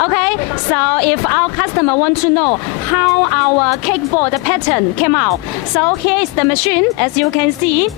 Okay, so if our customer wants to know how our cake board pattern came out, so here is the machine. As you can see,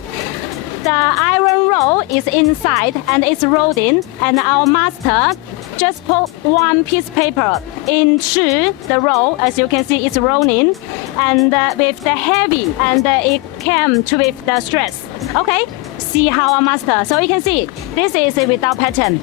the iron roll is inside and it's rolled in, and our master just put one piece of paper into the roll. As you can see, it's rolling, and with the heavy, and it came to with the stress. Okay, see how our master. So you can see this is without pattern.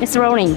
It's rolling.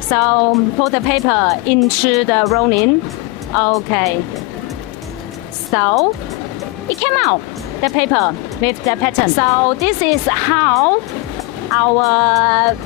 So put the paper into the rolling. Okay. So it came out, the paper with the pattern. So this is how our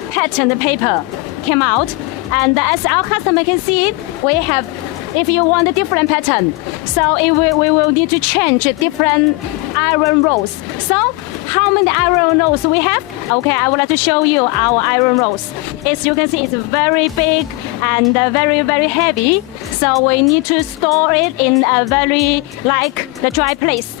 pattern paper came out. And as our customer can see, we have, if you want a different pattern, so we will need to change different iron rolls. So how many iron rolls we have? Okay, I would like to show you our iron rolls. As you can see, it's very big and very, very heavy. So we need to store it in a very, like the dry place.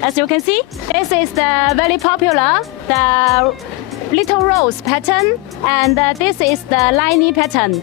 As you can see, this is the very popular, the little rose pattern, and this is the lining pattern.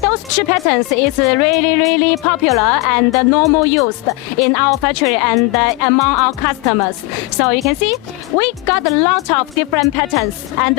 Those two patterns is really, really popular and normal used in our factory and among our customers. So you can see we got a lot of different patterns and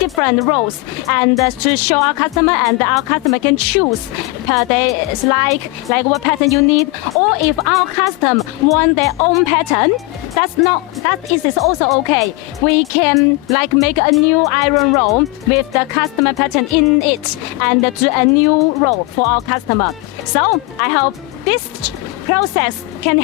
different rows, and to show our customer, and our customer can choose per day like what pattern you need. Or if our customer want their own pattern, that is also okay. We can like make a new iron roll with the customer pattern in it and do a new roll for our customer. So I hope this process can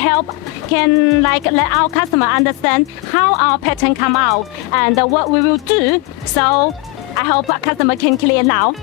let our customer understand how our pattern come out and what we will do. So I hope our customer can clear now.